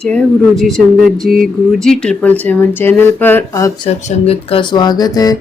जय गुरु जी संगत जी। गुरु जी 777 चैनल पर आप सब संगत का स्वागत है।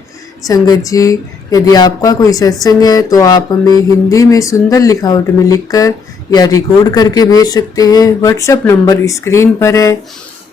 संगत जी, यदि आपका कोई सत्संग है तो आप हमें हिंदी में सुंदर लिखावट में लिखकर या रिकॉर्ड करके भेज सकते हैं। व्हाट्सएप नंबर स्क्रीन पर है।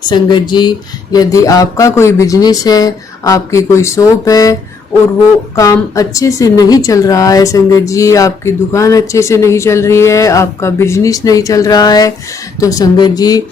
संगत जी, यदि आपका कोई बिजनेस है, आपकी कोई शॉप है और वो काम अच्छे से नहीं चल रहा है, संगत जी आपकी दुकान अच्छे से नहीं चल रही है, आपका बिजनेस नहीं चल रहा है, तो संगत जी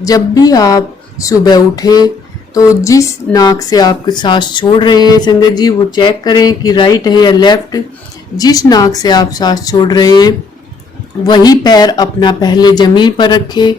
जब भी आप सुबह उठे तो जिस नाक से आप सांस छोड़ रहे हैं, संगत जी वो चेक करें कि राइट है या लेफ्ट। जिस नाक से आप सांस छोड़ रहे हैं वही पैर अपना पहले जमीन पर रखे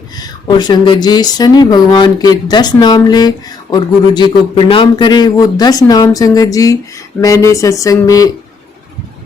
और संगत जी शनि भगवान के 10 नाम ले और गुरु जी को प्रणाम करें। वो 10 नाम संगत जी मैंने सत्संग में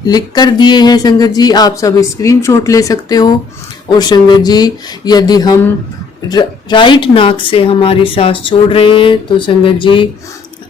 लिख कर दिए हैं। संगत जी आप सब स्क्रीनशॉट ले सकते हो। और संगत जी यदि हम राइट नाक से हमारी सांस छोड़ रहे हैं तो संगत जी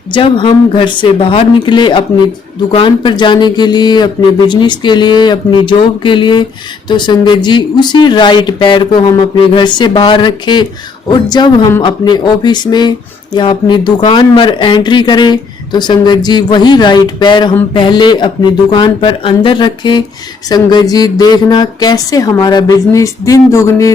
जब हम घर से बाहर निकले अपनी दुकान पर जाने के लिए, अपने बिजनेस के लिए, अपनी जॉब के लिए, तो संगत जी उसी राइट पैर को हम अपने घर से बाहर रखें और जब हम अपने ऑफिस में या अपनी दुकान पर एंट्री करें तो संगत जी वही राइट पैर हम पहले अपनी दुकान पर अंदर रखें। संगत जी देखना कैसे हमारा बिजनेस दिन दुगनी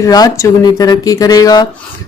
रात चौगुनी तरक्की करेगा।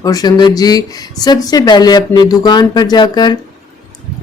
और संगत जी सबसे पहले अपनी दुकान पर जाकर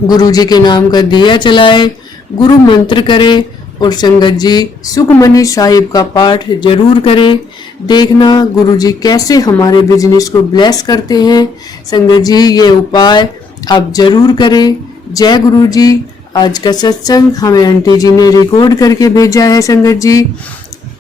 गुरु जी के नाम का दिया जलाए, गुरु मंत्र करे और संगत जी सुखमनी साहिब का पाठ जरूर करें। देखना गुरु जी कैसे हमारे बिजनेस को ब्लेस करते हैं। संगत जी ये उपाय आप जरूर करें। जय गुरु जी। आज का सत्संग हमें आंटी जी ने रिकॉर्ड करके भेजा है संगत जी,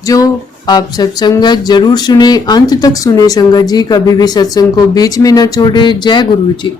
जो आप सत्संगत जरूर सुने, अंत तक सुने संगत जी, कभी भी सत्संग को बीच में न छोड़े। जय गुरु जी।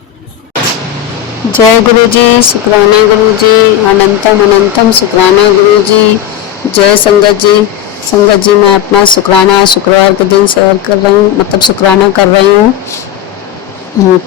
जय गुरु जी। शुक्राना गुरु जी। अनंतम अनंतम शुक्राना गुरु जी। जय संगत जी। संगत जी मैं अपना शुक्राना शुक्रवार के दिन शेयर कर रही हूँ, मतलब शुक्राना कर रही हूँ।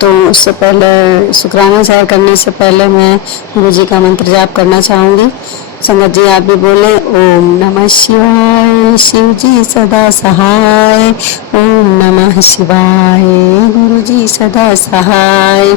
तो उससे पहले शुक्राना शेयर करने से पहले मैं गुरु जी का मंत्र जाप करना चाहूँगी। संगत जी आप भी बोले। ओम नमः शिवाय। शिव जी सदा सहाय। ओम नमः शिवाय। गुरु जी सदा सहाय।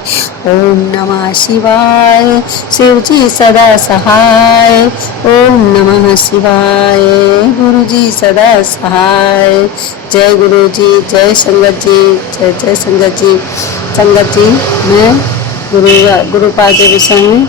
ओम नमः शिवाय। शिव जी सदा सहाय। ओम नमः शिवाय। गुरु जी सदा सहाय। जय गुरु जी। जय संगत जी। जय जय संगत जी। संगत जी मैं गुरुपाद के विषय में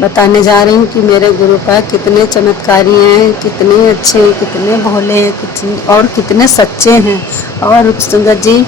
बताने जा रही हूँ कि मेरे गुरुपाद कितने चमत्कारी हैं, कितने अच्छे, कितने भोले हैं और कितने सच्चे हैं। और संगत जी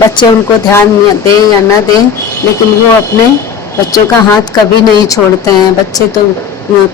बच्चे उनको ध्यान दें या न दें, लेकिन वो अपने बच्चों का हाथ कभी नहीं छोड़ते हैं। बच्चे तो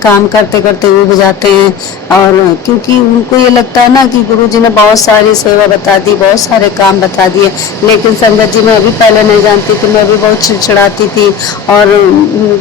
काम करते करते उब जाते हैं, और क्योंकि उनको ये लगता है ना कि गुरुजी ने बहुत सारी सेवा बता दी, बहुत सारे काम बता दिए। लेकिन संगत जी मैं अभी पहले नहीं जानती थी, मैं भी बहुत चिड़चिड़ाती थी और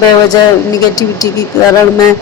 बेवजह निगेटिविटी के कारण मैं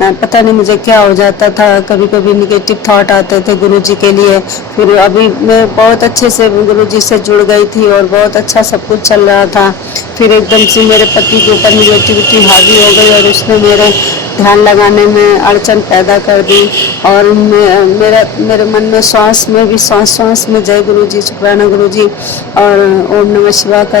पता नहीं मुझे क्या हो जाता था। कभी कभी निगेटिव थॉट आते थे गुरुजी के लिए। फिर अभी मैं बहुत अच्छे से गुरुजी से जुड़ गई थी और बहुत अच्छा सब कुछ चल रहा था। फिर एकदम से मेरे पति के ऊपर निगेटिविटी हावी हो गई और उसने मेरे ध्यान लगाने में अड़चन पैदा कर दी। और मेरे मन में श्वास में भी श्वास में जय गुरु जी, शुक्राना गुरु जी और ओम नमः शिवाय का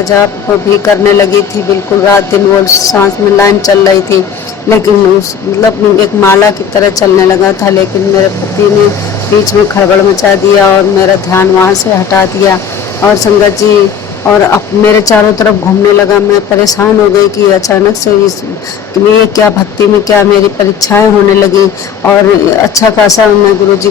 जाप भी करने लगी थी। बिल्कुल रात दिन वो सांस में लाइन चल रही थी, लेकिन मतलब एक माला की तरह चलने लगा था। लेकिन मेरे पति ने बीच में खड़बड़ मचा दिया और मेरा ध्यान वहाँ से हटा दिया। और संगत जी और अब मेरे चारों तरफ घूमने लगा। मैं परेशान हो गई कि अचानक से ये क्या भक्ति में क्या मेरी परीक्षाएं होने लगी। और अच्छा खासा मैं गुरुजी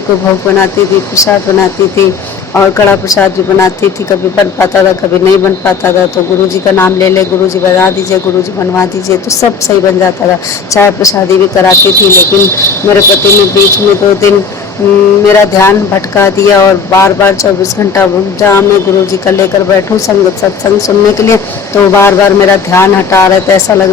को भोग बनाती थी, प्रसाद बनाती थी और कड़ा प्रसाद भी बनाती थी। कभी बन पाता था, कभी नहीं बन पाता था, तो गुरुजी का नाम ले गुरुजी बना दीजिए, गुरुजी बनवा दीजिए, तो सब सही बन जाता था। चाय प्रसादी भी कराती थी। लेकिन मेरे पति ने बीच में 2 दिन मेरा ध्यान भटका दिया और बार बार 24 घंटा जहाँ मैं गुरुजी का लेकर बैठूं सत्संग सुनने के लिए, तो बार बार मेरा ध्यान हटा रहे थे। ऐसा लग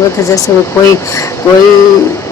रहा था जैसे वो कोई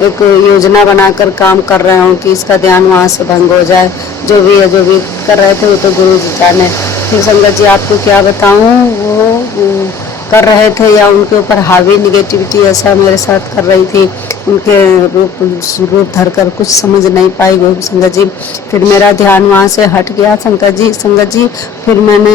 एक योजना बनाकर काम कर रहे हों कि इसका ध्यान वहाँ से भंग हो जाए। जो भी कर रहे थे वो तो गुरुजी जाने। फिर संगत जी आपको क्या बताऊँ, वो कर रहे थे या उनके ऊपर हावी निगेटिविटी ऐसा मेरे साथ कर रही थी। उनके रूप धरकर कुछ समझ नहीं पाई गुरु संगत जी। फिर मेरा ध्यान वहाँ से हट गया संगत जी। फिर मैंने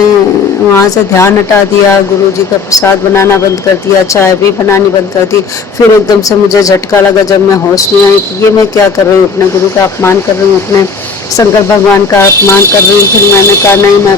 वहाँ से ध्यान हटा दिया, गुरु जी का प्रसाद बनाना बंद कर दिया, चाय भी बनानी बंद कर दी। फिर एकदम से मुझे झटका लगा जब मैं होश में आई कि ये मैं क्या कर रही हूँ, अपने गुरु का अपमान कर रही हूँ, अपने शंकर भगवान का अपमान कर रही हूँ। फिर मैंने कहा नहीं, मैं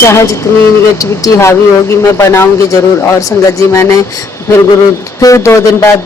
चाहे जितनी निगेटिविटी हावी होगी मैं बनाऊंगी जरूर। और संगत जी मैंने फिर 2 दिन बाद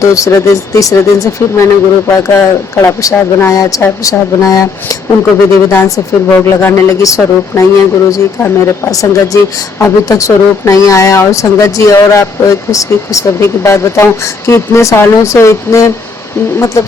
तीसरे दिन से फिर मैंने गुरु पा का कड़ा प्रसाद बनाया, चाय प्रसाद बनाया, उनको विधि विधान से फिर भोग लगाने लगी। स्वरूप नहीं है गुरु जी का मेरे पास संगत जी, अभी तक स्वरूप नहीं आया। और संगत जी और आपको एक खुशखबरी की बात बताऊं कि इतने सालों से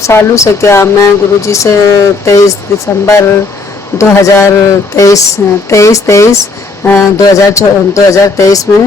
सालों से क्या, मैं गुरु जी से 23 दिसंबर 2023 में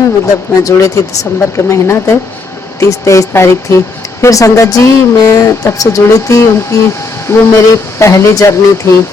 मैं जुड़ी थी, दिसंबर के महीना थे, 23 तारीख थी। फिर संगत जी मैं तब से जुड़ी थी, उनकी वो मेरी पहली जर्नी थी।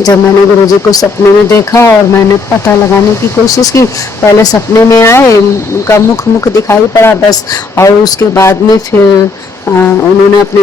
जब मैंने गुरुजी को सपने में देखा और मैंने पता लगाने की कोशिश की, पहले सपने में आए, उनका मुख दिखाई पड़ा बस, और उसके बाद में फिर उन्होंने अपनी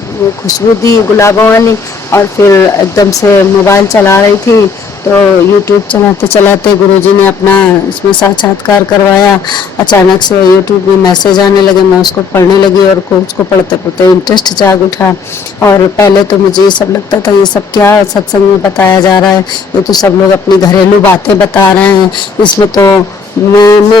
वो खुशबू दी गुलाबों वाली, और फिर एकदम से मोबाइल चला रही थी तो यूट्यूब चलाते चलाते गुरुजी ने अपना इसमें साक्षात्कार करवाया। अचानक से यूट्यूब में मैसेज आने लगे, मैं उसको पढ़ने लगी और उसको पढ़ते पढ़ते इंटरेस्ट जाग उठा। और पहले तो मुझे ये सब लगता था ये सब क्या सत्संग में बताया जा रहा है, ये तो सब लोग अपनी घरेलू बातें बता रहे हैं, इसमें तो मैं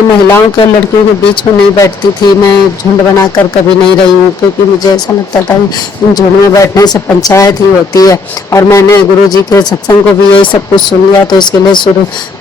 महिलाओं के और लड़कियों के बीच में नहीं बैठती थी, मैं झुंड बनाकर कभी नहीं रही हूँ, क्योंकि मुझे ऐसा लगता था इन झुंड में बैठने से पंचायत ही होती है। और मैंने गुरुजी के सत्संग को भी यही सब कुछ सुन लिया, तो इसके लिए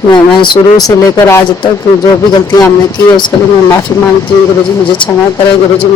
मैं शुरू से लेकर आज तक जो भी गलतियाँ हमने की है उसके लिए मैं माफ़ी मांगती हूँ। गुरुजी मुझे क्षमा करें, गुरुजी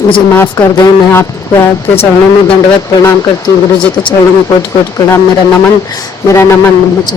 मुझे माफ़ कर दें। मैं आपके चरणों में दंडवत प्रणाम करती हूँ, गुरुजी के चरणों में कोटि कोटि प्रणाम, मेरा नमन।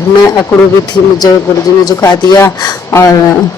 मैं अकड़ू भी थी, मुझे गुरुजी ने झुका दिया। और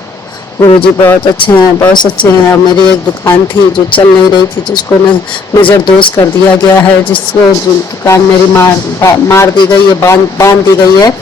गुरुजी बहुत अच्छे हैं, बहुत सच्चे हैं। और मेरी एक दुकान थी जो चल नहीं रही थी, जिसको नज़र दोष कर दिया गया है, जिसको दुकान मेरी मार दी गई है, बांध दी गई है।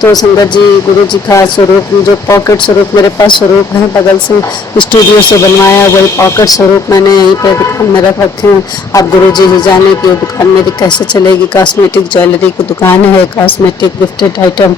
तो संगत जी गुरुजी का स्वरूप, जो पॉकेट स्वरूप मेरे पास स्वरूप है, बगल से स्टूडियो से बनवाया, वही पॉकेट स्वरूप मैंने यहीं पे दुकान में रख रखे हैं। आप गुरुजी ही जाने की दुकान मेरी कैसे चलेगी। कॉस्मेटिक ज्वेलरी की दुकान है, कॉस्मेटिक गिफ्टेड आइटम,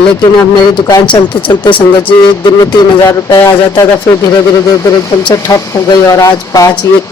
लेकिन अब मेरी दुकान चलते चलते संगत जी एक दिन में 3000 रुपये आ जाता था, फिर धीरे धीरे एकदम से ठप हो गई, और आज एक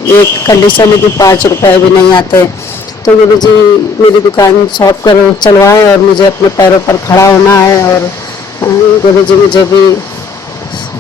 कंडीशन है कि 5 रुपये भी नहीं आते। तो गुरु जी मेरी दुकान शॉप कर चलवाएं और मुझे अपने पैरों पर खड़ा होना है। और गुरु जी मुझे भी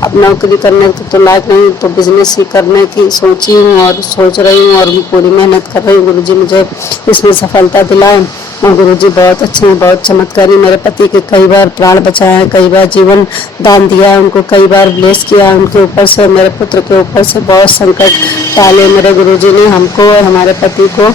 अब नौकरी करने तो लायक नहीं, तो बिजनेस ही करने की सोची हूँ और सोच रही हूँ और पूरी मेहनत कर रही हूँ। गुरुजी मुझे इसमें सफलता दिलाएं। और गुरुजी बहुत अच्छे हैं, बहुत चमत्कारी। मेरे पति के कई बार प्राण बचाए हैं, कई बार जीवन दान दिया है, उनको कई बार ब्लेस किया है। उनके ऊपर से, मेरे पुत्र के ऊपर से बहुत संकट टाले मेरे गुरुजी ने, हमको और हमारे पति को,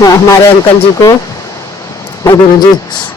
हमारे अंकल जी को और गुरुजी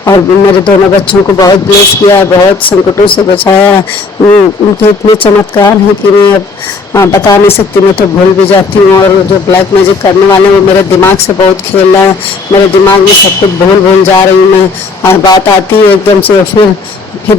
और मेरे दोनों बच्चों को बहुत ब्लेस किया है, बहुत संकटों से बचाया है। उनके इतने चमत्कार हैं कि मैं अब बता नहीं सकती, मैं तो भूल भी जाती हूँ। और जो ब्लैक मैजिक करने वाले हैं वो मेरे दिमाग से बहुत खेल रहा है, मेरे दिमाग में सब कुछ भूल जा रही हूँ मैं, और बात आती है एकदम से फिर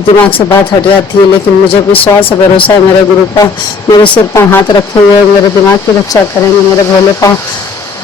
दिमाग से बात हट जाती है। लेकिन मुझे विश्वास और भरोसा है मेरे गुरु का, मेरे सिर पर हाथ रखे हुए मेरे दिमाग की रक्षा करेंगे, मेरे भोले का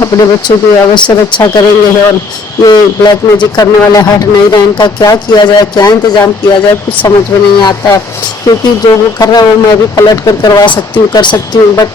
अपने बच्चों की अवश्य रक्षा करेंगे। और ये ब्लैक मैजिक करने वाले हट नहीं रहे, इनका क्या किया जाए, क्या इंतजाम किया जाए, कुछ समझ में नहीं आता। क्योंकि जो वो कर रहा है वो मैं भी पलट कर करवा सकती हूँ, कर सकती हूँ, बट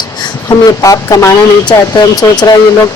हम ये पाप कमाना नहीं चाहते। हम सोच रहे हैं ये लोग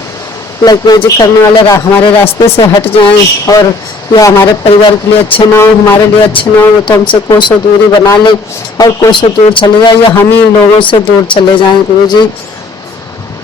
ब्लैक मैजिक करने वाले हमारे रास्ते से हट जाएं, और या हमारे परिवार के लिए अच्छे ना हो, हमारे लिए अच्छे ना हो, तो हमसे कोसों दूरी बना लें और कोसों दूर चले जाए, या हम ही लोगों से दूर चले जाएं। गुरु जी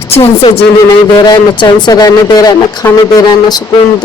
चैन से जीने नहीं दे रहा है, न चैन से रहने दे रहा है, न खाने दे रहा है, न सुकून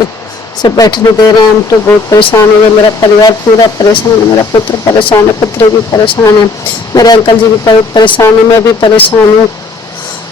से बैठने दे रहे हैं। हम तो बहुत परेशान हो गए, मेरा परिवार पूरा परेशान है, मेरा पुत्र परेशान है, पुत्र भी परेशान है, मेरे अंकल जी भी बहुत परेशान है, मैं भी परेशान हूँ।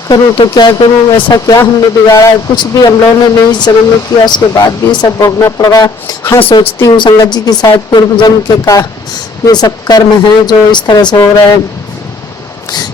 करूँ तो क्या करूँ, ऐसा क्या हमने बिगाड़ा है, कुछ भी हम लोगों ने नहीं इस जन्म में किया, उसके बाद भी ये सब भोगना पड़ रहा है। हाँ, सोचती हूँ संगत जी की शायद पूर्व जन्म के का ये सब कर्म है जो इस तरह से हो रहा है।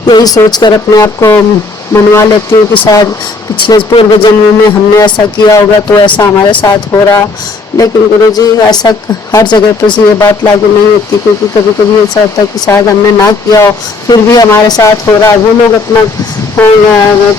यही सोचकर अपने आप को मनवा लेती हूँ कि शायद पिछले पूर्व जन्म में हमने ऐसा किया होगा तो ऐसा हमारे साथ हो रहा। लेकिन गुरुजी ऐसा हर जगह पर से ये बात लागू नहीं होती, क्योंकि कभी कभी ऐसा होता है कि शायद हमने ना किया हो फिर भी हमारे साथ हो रहा है, वो लोग अपना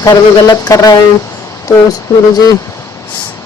कर्म गलत कर रहे हैं। तो गुरुजी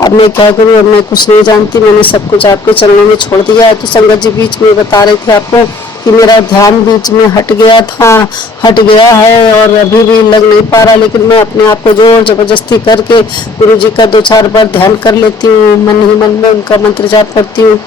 अब मैं क्या करूँ, अब मैं कुछ नहीं जानती, मैंने सब कुछ आपके चरणों में छोड़ दिया है। तो संगत जी बीच में बता रहे थे आपको कि मेरा ध्यान बीच में हट गया था, हट गया है और अभी भी लग नहीं पा रहा, लेकिन मैं अपने आप को जोर जबरदस्ती करके गुरु जी का 2-4 बार ध्यान कर लेती हूँ, मन ही मन में उनका मंत्र जाप करती हूँ।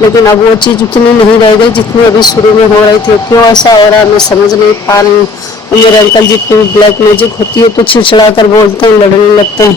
लेकिन अब वो चीज़ उतनी नहीं रह गई जितनी अभी शुरू में हो रही थी। क्यों ऐसा हो रहा है मैं समझ नहीं पा रही हूँ। मेरे अंकल जी की ब्लैक मैजिक होती है तो चिड़चिड़ा कर बोलते हैं, लड़ने लगते हैं।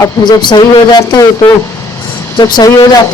अब जब सही हो जाते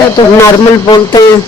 हैं तो नॉर्मल बोलते हैं।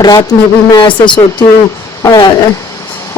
रात में भी मैं ऐसे सोती हूँ और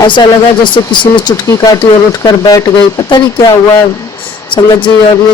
ऐसा लगा जैसे किसी ने चुटकी काटी और उठकर बैठ गई, पता नहीं क्या हुआ संगत जी। और ये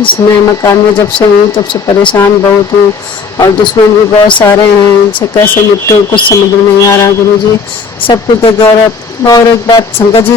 इस नए मकान में जब से हूँ तब से परेशान बहुत हूँ और दुश्मन भी बहुत सारे हैं, इनसे कैसे निपटूं कुछ समझ में नहीं आ रहा गुरु जी। सब कुछ गौरव। और एक बात संगत जी,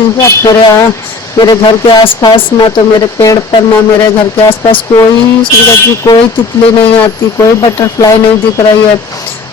मेरे घर के आसपास ना तो मेरे पेड़ पर ना मेरे घर के आसपास कोई संगत जी कोई तितली नहीं आती, कोई बटरफ्लाई नहीं दिख रही है।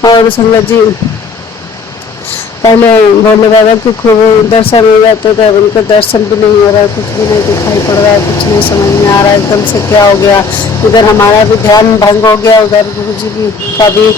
और संगत जी पहले भोले बाबा के खूब दर्शन हो जाते थे, अब उनके दर्शन भी नहीं हो रहा है, कुछ भी नहीं दिखाई पड़ रहा है, कुछ नहीं समझ में आ रहा है एकदम से क्या हो गया। इधर हमारा भी ध्यान भंग हो गया, उधर गुरु जी भी का भी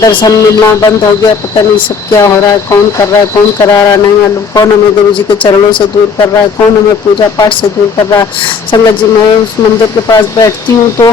दर्शन मिलना बंद हो गया। पता नहीं सब क्या हो रहा है, कौन कर रहा है कौन करा रहा नहीं मालूम, कौन हमें गुरु जी के चरणों से दूर कर रहा है, कौन हमें पूजा पाठ से दूर कर रहा है। संगत जी मैं उस मंदिर के पास बैठती हूँ तो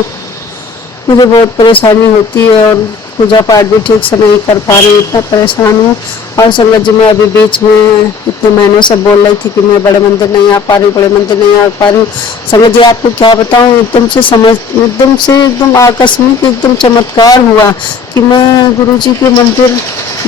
मुझे बहुत परेशानी होती है और पूजा पाठ भी ठीक से नहीं कर पा रही, इतना परेशान हूँ। और संगत जी मैं अभी बीच में इतने महीनों से बोल रही थी कि मैं बड़े मंदिर नहीं आ पा रही, बड़े मंदिर नहीं आ पा रही हूँ। संगत जी आपको क्या बताऊँ, एकदम आकस्मिक एकदम चमत्कार हुआ कि मैं गुरु जी के मंदिर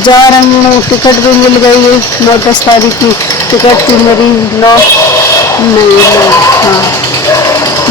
जा रही हूँ। टिकट भी मिल गई है, 9-10 तारीख की टिकट थी मेरी,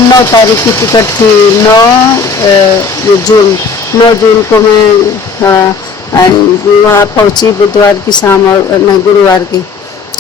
9 तारीख की टिकट थी, 9 जून को मैं वहाँ पहुँची, बुधवार की शाम और नहीं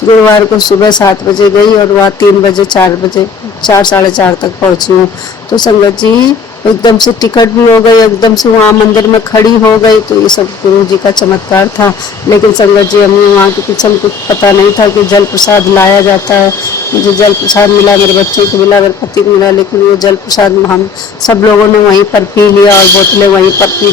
गुरुवार को सुबह 7 बजे गई और वहाँ 3 बजे 4 साढ़े 4 तक पहुँची हूँ। तो संगत जी एकदम से टिकट भी हो गई, एकदम से वहाँ मंदिर में खड़ी हो गई। तो ये सब गुरु जी का चमत्कार था। लेकिन संगत जी हमें वहाँ के पीछे कुछ पता नहीं था कि जल प्रसाद लाया जाता है। मुझे जल प्रसाद मिला, मेरे बच्चे को मिला, मेरे पति को मिला, लेकिन वो जल प्रसाद हम सब लोगों ने वहीं पर पी लिया और बोतलें वहीं पर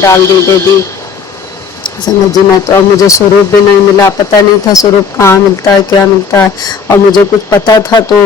डाल दे दी। संगत जी मैं तो अब मुझे स्वरूप भी नहीं मिला, पता नहीं था स्वरूप कहाँ मिलता है क्या मिलता है। और मुझे कुछ पता था तो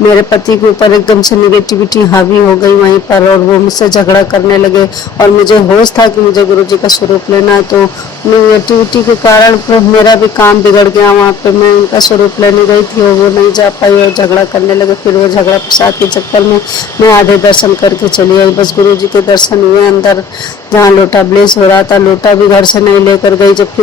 मेरे पति के ऊपर एकदम से निगेटिविटी हावी हो गई वहीं पर और वो मुझसे झगड़ा करने लगे। और मुझे होश था कि मुझे गुरु जी का स्वरूप लेना है, तो निगेटिविटी के कारण मेरा भी काम बिगड़ गया। वहाँ पे मैं उनका स्वरूप लेने गई थी और वो नहीं जा पाई और झगड़ा करने लगे। फिर वो झगड़ा प्रसाद के चक्कर में मैं आधे दर्शन करके चली आई। बस गुरु जी के दर्शन हुए अंदर, जहाँ लोटा ब्लेस हो रहा था, लोटा भी घर से नहीं लेकर गई, जबकि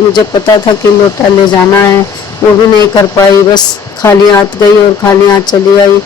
मुझे पता था कि लोटा ले जाना है, वो भी नहीं कर पाई। बस खाली हाथ गई और खाली हाथ चली आई।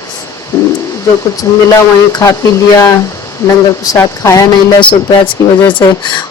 जो कुछ मिला वहीं खा पी लिया, लंगर प्रसाद खाया नहीं लहसुन प्याज की वजह से,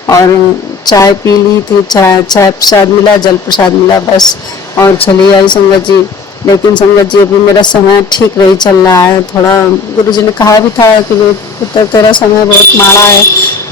और चाय पी ली थी, चाय प्रसाद मिला, जल प्रसाद मिला बस, और चली आई संगत जी। लेकिन संगत जी अभी मेरा समय ठीक नहीं चल रहा है थोड़ा। गुरु जी ने कहा भी था कि पुत्र तेरा समय बहुत माड़ा है,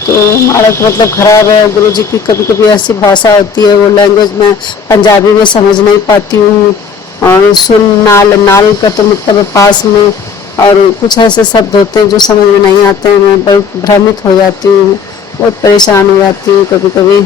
तो माड़ा का मतलब खराब है। गुरु जी की कभी कभी ऐसी भाषा होती है, वो लैंग्वेज में पंजाबी में समझ नहीं पाती हूँ, और सुन नाल का तो मतलब पास में, और कुछ ऐसे शब्द होते हैं जो समझ में नहीं आते हैं। मैं बहुत भ्रमित हो जाती हूँ, बहुत परेशान हो जाती हूँ कभी कभी।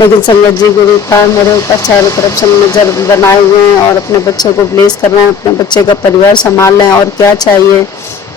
लेकिन संगत जी गुरु का मेरे ऊपर चारों तरफ से नजर बनाए हुए हैं और अपने बच्चों को ब्लेस कर रहे हैं, अपने बच्चे का परिवार संभाल रहे हैं। और क्या चाहिए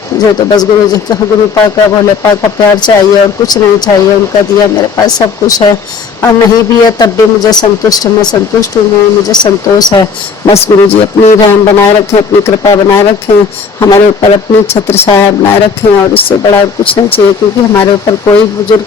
मुझे, तो बस गुरु जी का, गुरु पाक का, भोले पाक का प्यार चाहिए और कुछ नहीं चाहिए। उनका दिया मेरे पास सब कुछ है, और नहीं भी है तब भी मुझे संतुष्ट, मैं संतुष्ट हूँ, मुझे संतोष है। बस गुरु जी अपनी रहम बनाए रखें, अपनी कृपा बनाए रखें, हमारे ऊपर अपनी छत्र छाया बनाए रखें, और इससे बड़ा और कुछ नहीं चाहिए। क्योंकि हमारे ऊपर कोई बुजुर्ग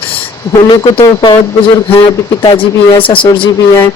होने को तो बहुत बुजुर्ग हैं, अभी पिताजी भी है, ससुर जी भी हैं,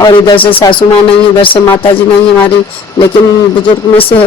और इधर से सासू माँ नहीं है, इधर से माता जी नहीं हमारी। लेकिन बुजुर्ग में से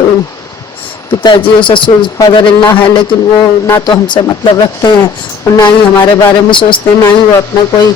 पिताजी और ससुर फादर इन लॉ है, लेकिन वो ना तो हमसे मतलब रखते हैं और ना ही हमारे बारे में सोचते हैं, ना ही वो अपना कोई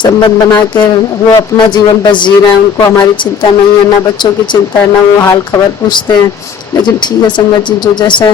संबंध बना के वो अपना जीवन बस जी रहे हैं, उनको हमारी चिंता नहीं है, ना बच्चों की चिंता है, ना वो हाल खबर पूछते हैं। लेकिन ठीक है संगत जी, जो जैसा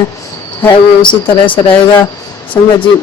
है वो उसी तरह से रहेगा। संगत जी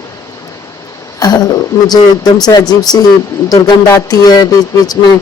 मुझे एकदम से अजीब सी दुर्गंध आती है बीच बीच में,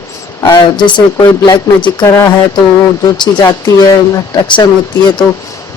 जैसे कोई ब्लैक मैजिक कर रहा है, तो जो चीज़ आती है अट्रैक्शन होती है, तो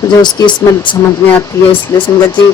मुझे उसकी स्मेल समझ में आती है। इसलिए संगत जी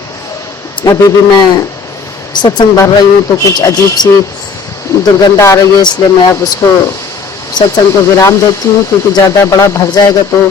अभी भी मैं सत्संग भर रही हूँ तो कुछ अजीब सी दुर्गंध आ रही है, इसलिए मैं अब उसको सत्संग को विराम देती हूँ, क्योंकि ज़्यादा बड़ा भर जाएगा तो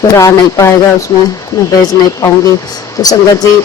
फिर आ नहीं पाएगा, उसमें मैं भेज नहीं पाऊँगी। तो संगत जी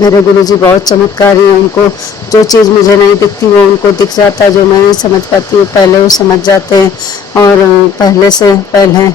मेरे गुरुजी बहुत चमत्कारी हैं, उनको जो चीज़ मुझे नहीं दिखती वो उनको दिख जाता है, जो मैं नहीं समझ पाती वो पहले वो समझ जाते हैं और पहले से पहले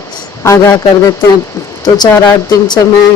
आगाह कर देते हैं। तो 4-8 दिन से मैं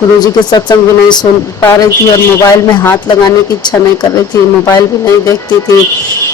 गुरुजी के सत्संग भी नहीं सुन पा रही थी और मोबाइल में हाथ लगाने की इच्छा नहीं कर रही थी, मोबाइल भी नहीं देखती थी।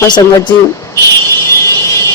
और संगत जी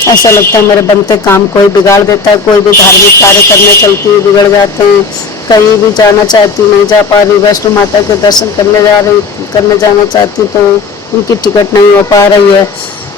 ऐसा लगता है मेरे बनते काम कोई बिगाड़ देता है, कोई भी धार्मिक कार्य करने चलती हुई बिगड़ जाते हैं। कहीं भी जाना चाहती हूँ नहीं जा पा रही, वैष्णो माता के दर्शन करने जाना चाहती हूँ तो उनकी टिकट नहीं हो पा रही है।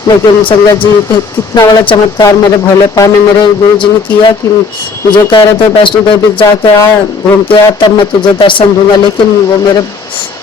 लेकिन संगत जी कितना बड़ा चमत्कार मेरे भोलेपा ने, मेरे गुरु जी ने किया कि मुझे कह रहे थे वैष्णो देवी जाके आ, घूम के आ, तब मैं तुझे दर्शन दूंगा। लेकिन वो मेरे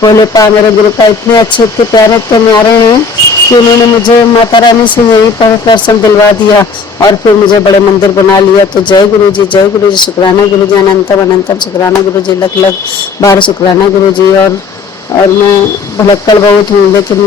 भोलेपा, मेरे गुरुपा इतने अच्छे, इतने प्यारे, इतने न्यारे हैं कि उन्होंने मुझे माता रानी से यहीं पर दर्शन दिलवा दिया और फिर मुझे बड़े मंदिर बना लिया। तो जय गुरु जी, जय गुरु जी, शुक्राना गुरु जी, अनंतम अनंतम शुक्राना गुरु जी, लख लख बार शुक्राना गुरु जी। और मैं भुलक्कड़ बहुत हूँ, लेकिन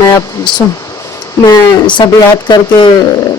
मैं सब याद करके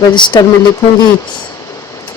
रजिस्टर में लिखूंगी,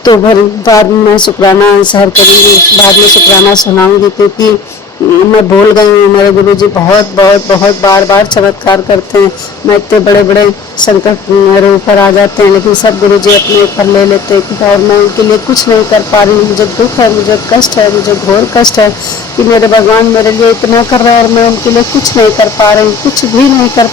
तो बाद में मैं शुक्राना सहर करूंगी, बाद में शुक्राना सुनाऊंगी, क्योंकि मैं भूल गई हूँ। मेरे गुरुजी बहुत बहुत बहुत बार बार चमत्कार करते हैं, मैं इतने बड़े बड़े संकट मेरे ऊपर आ जाते हैं, लेकिन सब गुरुजी अपने ऊपर ले लेते हैं और मैं उनके लिए कुछ नहीं कर पा रही हूँ। मुझे दुख है, मुझे कष्ट है, मुझे घोर कष्ट है कि मेरे भगवान मेरे लिए इतना कर रहे हैं और मैं उनके लिए कुछ नहीं कर पा रही हूँ, कुछ भी नहीं कर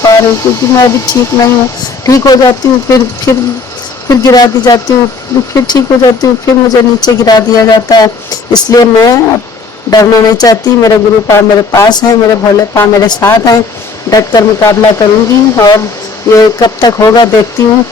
पा रही हूँ, क्योंकि मैं अभी ठीक नहीं हूँ। ठीक हो जाती हूँ फिर गिरा दी जाती हूँ, फिर ठीक हो जाती हूँ, फिर मुझे नीचे गिरा दिया जाता है। इसलिए मैं अब डरना नहीं चाहती, मेरे गुरु पा मेरे पास है, मेरे भोले पा मेरे साथ हैं, डट कर मुकाबला करूंगी और ये कब तक होगा देखती हूँ।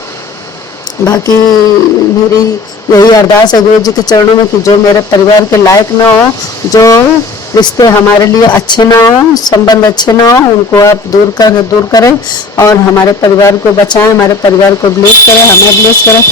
बाकी मेरी यही अरदास है गुरु जी के चरणों में कि जो मेरे परिवार के लायक ना हो, जो रिश्ते हमारे लिए अच्छे ना हो, संबंध अच्छे ना हो, उनको आप दूर करें और हमारे परिवार को बचाएं, हमारे परिवार को ब्लेस करें, हमें ब्लेस करें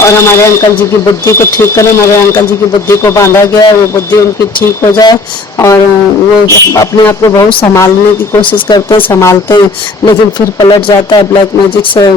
और हमारे अंकल जी की बुद्धि को ठीक करें। हमारे अंकल जी की बुद्धि को बांधा गया है, वो बुद्धि उनकी ठीक हो जाए और वो अपने आप को बहुत संभालने की कोशिश करते हैं, संभालते हैं, लेकिन फिर पलट जाता है ब्लैक मैजिक से,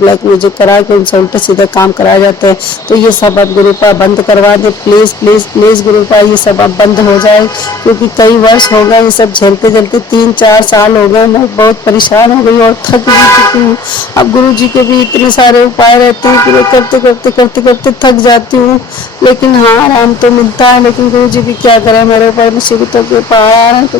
ब्लैक मैजिक करा के उनसे उल्टे सीधे काम कराए जाते हैं। तो ये सब अब गुरुपा बंद करवा दे, प्लीज़ प्लीज़ प्लीज़ गुरुपा, ये सब अब बंद हो जाए, क्योंकि कई वर्ष हो गए ये सब झेलते झेलते, 3-4 साल हो गए, मैं बहुत परेशान हो गई और थक भी चुकी हूँ। अब गुरु जी के भी इतने सारे उपाय रहते हैं कि मैं करते करते करते करते थक जाती हूँ, लेकिन हाँ आराम तो मिलता है। लेकिन गुरु जी भी क्या करें, मेरे ऊपर मुसीबतों के पहाड़ आ रहे हैं, तो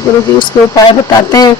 गुरु जी उसके उपाय बताते हैं।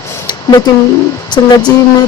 लेकिन संगत जी मैं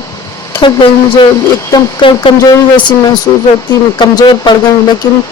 थक गई, मुझे एकदम कमजोरी जैसी महसूस होती है, कमजोर पड़ गई। लेकिन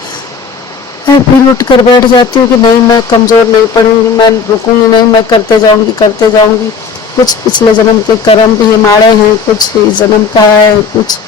मैं फिर उठ कर बैठ जाती हूँ कि नहीं, मैं कमजोर नहीं पड़ूंगी, मैं रुकूंगी नहीं, मैं करते जाऊंगी। कुछ पिछले जन्म के कर्म भी हमारे हैं, कुछ इस जन्म का है, कुछ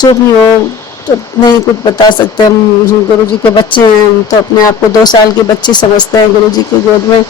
जो भी हो तो नहीं कुछ बता सकते। हम गुरु जी के बच्चे हैं, हम तो अपने आप को 2 साल की बच्ची समझते हैं। गुरु जी की गोद में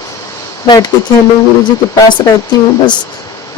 बैठ के खेलूं, गुरु जी के पास रहती हूँ बस।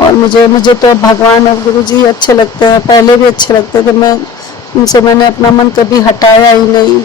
और मुझे तो भगवान और गुरु जी अच्छे लगते हैं, पहले भी अच्छे लगते थे, मैंने अपना मन कभी हटाया ही नहीं।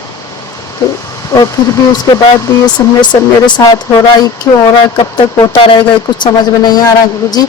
तो और फिर भी उसके बाद भी ये सब मेरे साथ हो रहा है, क्यों हो रहा है, कब तक होता रहेगा, कुछ समझ में नहीं आ रहा। गुरु जी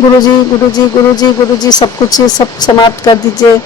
गुरु जी गुरु जी गुरु जी गुरु जी सब कुछ ये सब समाप्त कर दीजिए।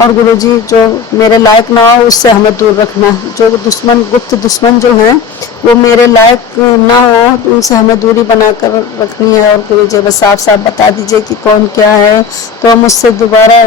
और गुरु जी जो मेरे लायक ना हो उससे हमें दूर रखना, जो दुश्मन, गुप्त दुश्मन जो हैं वो मेरे लायक ना हो तो उनसे हमें दूरी बनाकर रखनी है। और गुरु जी बस साफ साफ बता दीजिए कि कौन क्या है, तो हम उससे दोबारा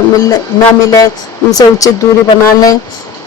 ना मिले, उनसे उचित दूरी बना लें।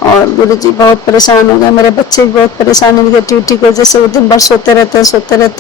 और गुरु जी बहुत परेशान हो गए, मेरे बच्चे भी बहुत परेशान है निगेटिविटी की वजह से, वो दिन भर सोते रहते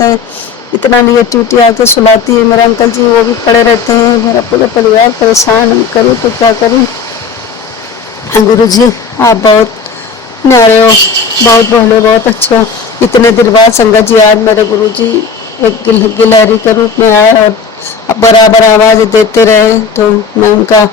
हैं, इतना निगेटिविटी आके सुलाती है। मेरे अंकल जी वो भी पड़े रहते हैं, मेरा पूरा परिवार परेशान, हम करूँ तो क्या करूँ। गुरु जी आप बहुत न्यारे हो, बहुत भोले, बहुत अच्छे हो। इतने दिन बाद संगत जी आज मेरे गुरु जी एक गिलहरी के रूप में आए और बराबर आवाज देते रहे, तो मैं उनका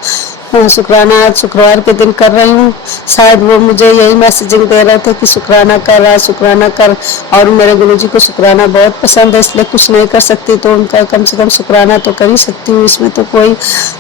शुक्राना आज शुक्रवार के दिन कर रही हूँ। शायद वो मुझे यही मैसेजिंग दे रहे थे कि शुक्राना कर, आज शुक्राना कर। और मेरे गुरुजी को शुक्राना बहुत पसंद है, इसलिए कुछ नहीं कर सकती तो उनका कम से कम शुक्राना तो कर ही सकती हूँ। इसमें तो कोई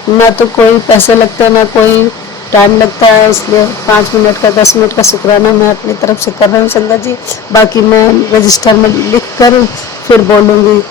ना तो कोई पैसे लगते ना कोई टाइम लगता है, इसलिए 5 मिनट का 10 मिनट का शुक्राना मैं अपनी तरफ से कर रही हूँ संगत जी। बाकी मैं रजिस्टर में लिख कर फिर बोलूँगी,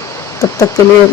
तब तक के लिए।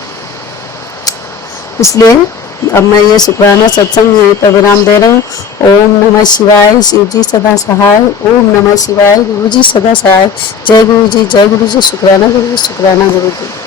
इसलिए अब मैं ये शुक्राना सत्संग यहीं पर विराम दे रही हूँ। ओम नमः शिवाय, शिव जी सदा सहाय। ओम नमः शिवाय, गुरु जी सदा सहाय। जय गुरु जी, जय गुरु जी। शुक्राना गुरु जी, शुक्राना गुरु जी।